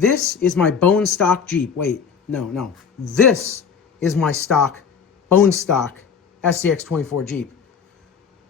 This is my bone stock Jeep. Wait, no. This is my stock, bone stock scx24 Jeep.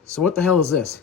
So what the hell is this?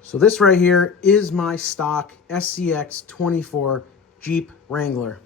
So this right here is my stock scx24 Jeep Wrangler.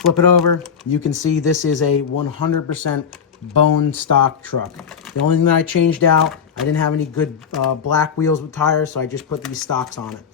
Flip it over, you can see this is a 100% bone stock truck. The only thing that I changed out, I didn't have any good black wheels with tires, so I just put these stocks on it.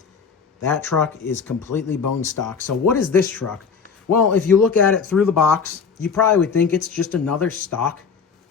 That truck is completely bone stock. So what is this truck? Well, if you look at it through the box, you probably would think it's just another stock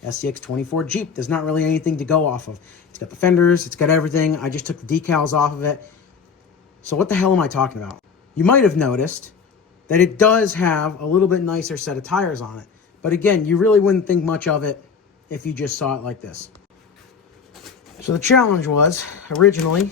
scx24 Jeep. There's not really anything to go off of. It's got the fenders, it's got everything. I just took the decals off of it. So what the hell am I talking about? You might have noticed that it does have a little bit nicer set of tires on it. But again, you really wouldn't think much of it if you just saw it like this. So the challenge was, originally,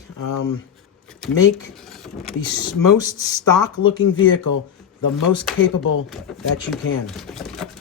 make the most stock-looking vehicle the most capable that you can.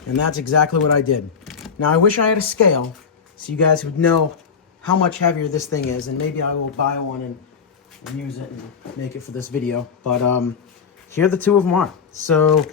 And that's exactly what I did. Now, I wish I had a scale so you guys would know how much heavier this thing is, and maybe I will buy one and use it and make it for this video. But here the two of them are. So,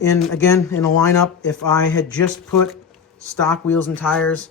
again, in a lineup, if I had just put stock wheels and tires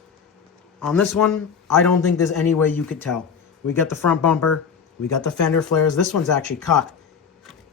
on this one, I don't think there's any way you could tell. We got the front bumper, we got the fender flares. This one's actually cut.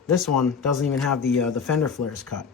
This one doesn't even have the fender flares cut.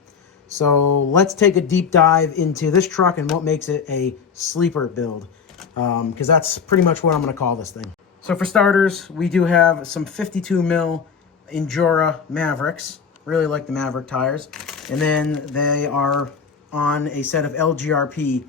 So let's take a deep dive into this truck and what makes it a sleeper build, because that's pretty much what I'm going to call this thing. So for starters, we do have some 52 mil Endura Mavericks. Really like the Maverick tires. And then they are on a set of LGRP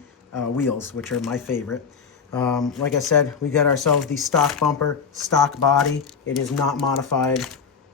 wheels, which are my favorite. Like I said, we got ourselves the stock bumper, stock body. It is not modified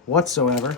whatsoever.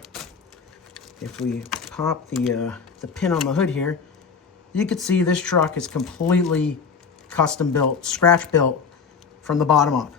If we pop the pin on the hood here, you can see this truck is completely custom built, scratch built from the bottom up.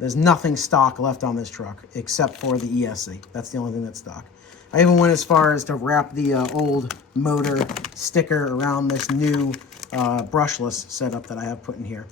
There's nothing stock left on this truck except for the ESC. That's the only thing that's stock. I even went as far as to wrap the old motor sticker around this new brushless setup that I have put in here.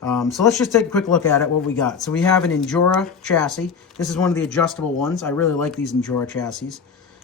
So let's just take a quick look at it, what we got. So we have an Endura chassis. This is one of the adjustable ones. I really like these Endura chassis.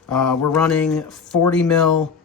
We're running 40 mil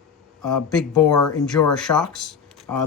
big bore Endura shocks.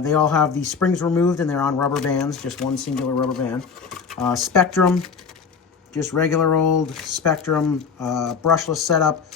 They all have the springs removed and they're on rubber bands, just one singular rubber band. Spectrum, just regular old Spectrum brushless setup.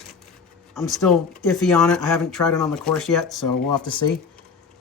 I'm still iffy on it. I haven't tried it on the course yet, so we'll have to see.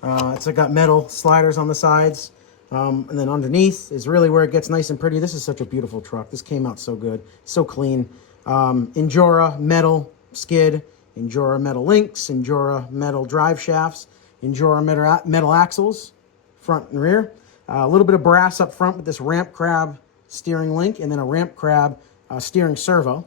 It's got metal sliders on the sides. And then underneath is really where it gets nice and pretty. This is such a beautiful truck. This came out so good, so clean. Endura metal skid, Endura metal links, Endura metal drive shafts, Endura metal axles, front and rear. A little bit of brass up front with this ramp crab steering link, and then a ramp crab steering servo.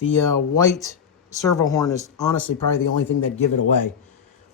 The white servo horn is honestly probably the only thing that give it away.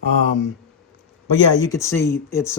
But yeah, you could see it's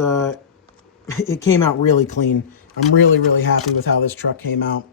it came out really clean. I'm really, really happy with how this truck came out.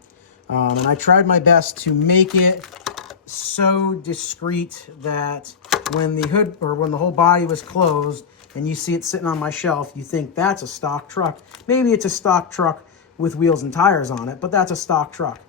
And I tried my best to make it so discreet that when the hood or when the whole body was closed and you see it sitting on my shelf, you think that's a stock truck. Maybe it's a stock truck with wheels and tires on it, but that's a stock truck.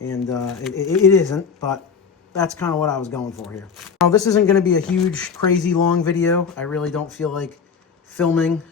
And it isn't, but that's kind of what I was going for here. Now, this isn't going to be a huge, crazy long video. I really don't feel like filming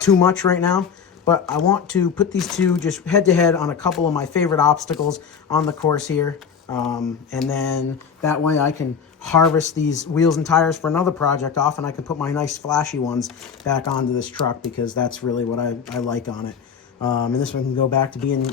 too much right now, but I want to put these two just head to head on a couple of my favorite obstacles on the course here. And then that way I can harvest these wheels and tires for another project off, and I can put my nice flashy ones back onto this truck because that's really what I like on it. And this one can go back to being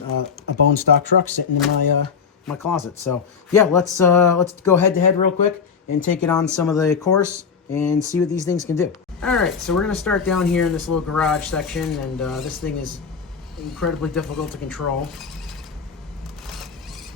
a bone stock truck sitting in my closet. So yeah, let's go head to head real quick and take it on some of the course and see what these things can do. All right, so we're gonna start down here in this little garage section, and this thing is incredibly difficult to control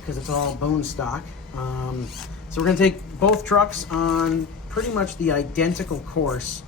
because it's all bone stock. So we're gonna take both trucks on pretty much the identical course.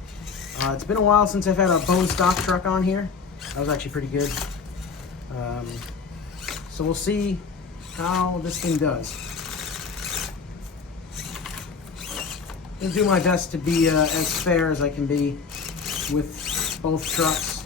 It's been a while since I've had a bone stock truck on here. That was actually pretty good. So we'll see how this thing does. I'm gonna do my best to be as fair as I can be with both trucks,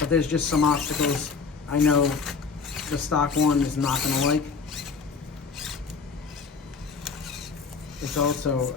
but there's just some obstacles I know the stock one is not gonna like. it's also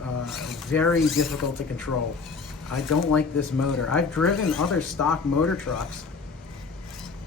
very difficult to control. I don't like this motor. I've driven other stock motor trucks.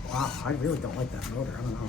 Wow, I really don't like that motor. I don't know.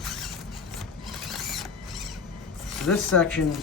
So this section's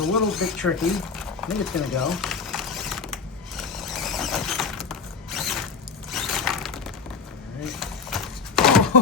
a little bit tricky. I think it's gonna go. All right.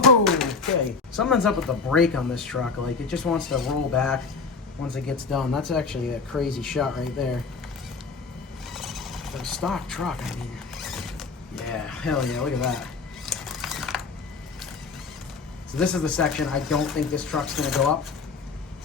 Oh, okay. Something's up with the brake on this truck. Like, it just wants to roll back once it gets done. That's actually a crazy shot right there. For a stock truck, I mean. Yeah, hell yeah, look at that. So this is the section I don't think this truck's gonna go up.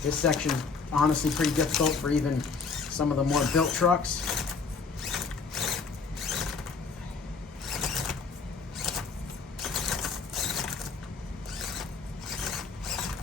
This section, honestly, pretty difficult for even some of the more built trucks.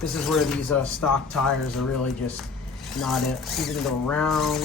This is where these stock tires are really just not it. See if we can go around.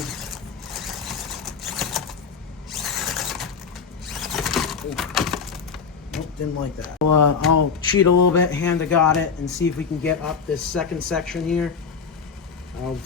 Nope, didn't like that. I'll cheat a little bit, hand to God it, and see if we can get up this second section here.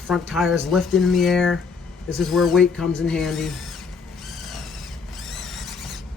Front tires lifting in the air. This is where weight comes in handy.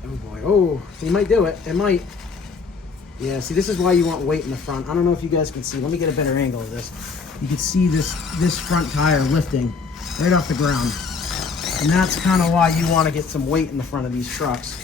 Oh boy, oh, you might do it, it might. Yeah, see, this is why you want weight in the front. I don't know if you guys can see. Let me get a better angle of this. You can see this front tire lifting right off the ground. And that's kind of why you want to get some weight in the front of these trucks.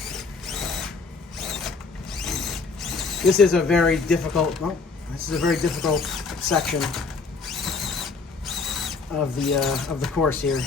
This is a very difficult, section of the course here.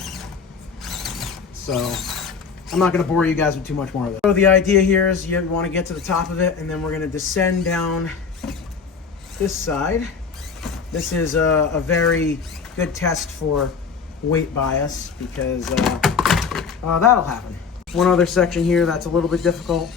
So I'm not going to bore you guys with too much more of this. So the idea here is you want to get to the top of it, and then we're going to descend down this side. This is a very good test for weight bias because that'll happen. One other section here that's a little bit difficult.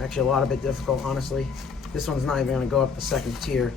Actually, a lot of bit difficult, honestly. This one's not even going to go up the second tier.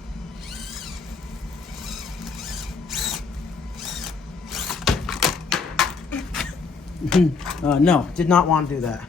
No, did not want to do that.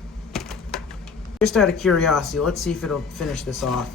Just out of curiosity, let's see if it'll finish this off.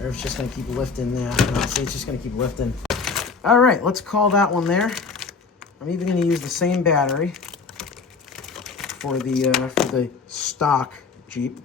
Or if it's just going to keep lifting there. No, see, it's just going to keep lifting. All right, let's call that one there. I'm even going to use the same battery for the stock Jeep.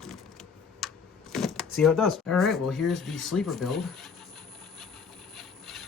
See how it does. All right, well, here's the sleeper build.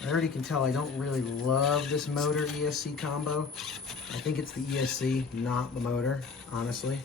I already can tell I don't really love this motor ESC combo. I think it's the ESC, not the motor, honestly.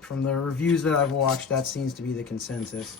From the reviews that I've watched, that seems to be the consensus.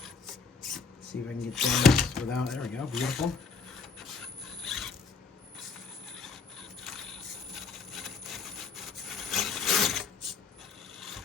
Let's see if I can get down this without, there we go, beautiful.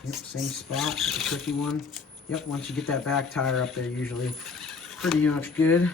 Yep, same spot, it's a tricky one. Yep, once you get that back tire up there, usually pretty much good.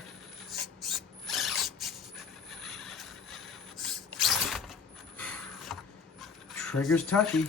Trigger's touchy,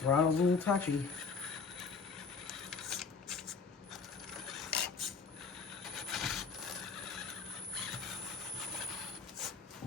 throttle's a little touchy.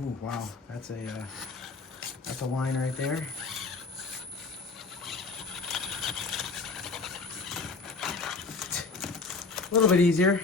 Ooh, wow, that's a line right there. A little bit easier.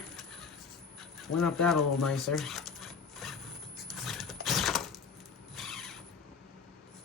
Went up that a little nicer.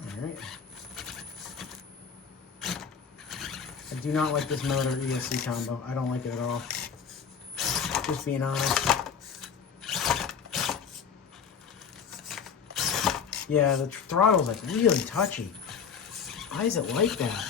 All right. I do not like this motor ESC combo. I don't like it at all. Just being honest. Yeah, the throttle's like really touchy. Why is it like that?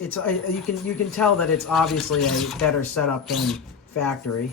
It's you can tell that it's obviously a better setup than factory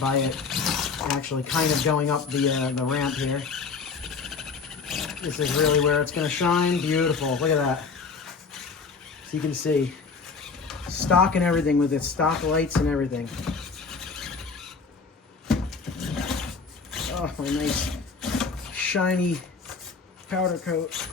by it actually kind of going up the ramp here. This is really where it's going to shine. Beautiful. Look at that. So you can see stock and everything with its stock lights and everything. Oh, a nice shiny powder coat,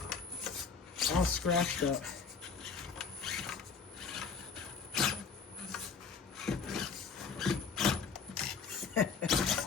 all scratched up.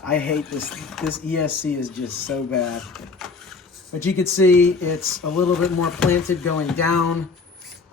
I hate this. This ESC is just so bad. But you can see it's a little bit more planted going down.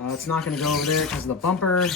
It's not going to go over there because of the bumper,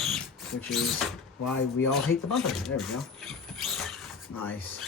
which is why we all hate the bumper. There we go. Nice.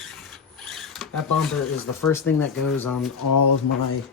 That bumper is the first thing that goes on all of my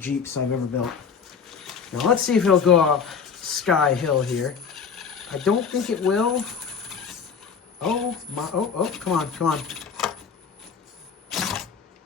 Jeeps I've ever built. Now let's see if it'll go up Sky Hill here. I don't think it will. Oh, come on, come on.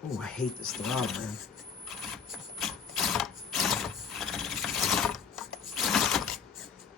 Oh, I hate this throttle, man.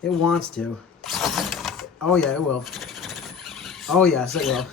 It wants to. Oh yeah, it will. Oh yes, it will.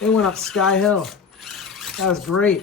It went up Sky Hill. That was great.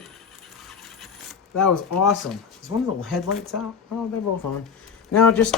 That was awesome. Is one of the headlights out? Oh, they're both on. Now, just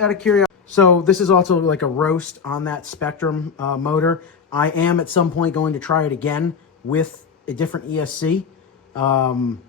out of curiosity. So this is also like a roast on that Spectrum motor. I am at some point going to try it again with a different ESC. So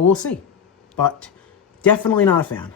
we'll see. But definitely not a fan.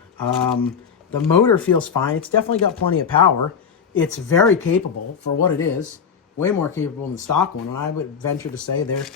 The motor feels fine. It's definitely got plenty of power. It's very capable for what it is. Way more capable than the stock one. And I would venture to say they're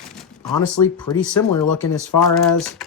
honestly pretty similar looking as far as...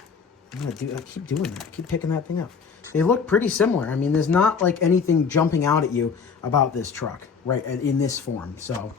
I keep doing that. I keep picking that thing up. They look pretty similar. I mean, there's not like anything jumping out at you about this truck, right, in this form. So,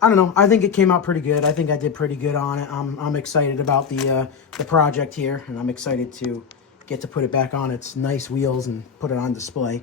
I don't know. I think it came out pretty good. I think I did pretty good on it. I'm excited about the project here, and I'm excited to get to put it back on its nice wheels and put it on display.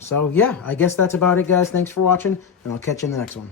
So, yeah, I guess that's about it, guys. Thanks for watching, and I'll catch you in the next one.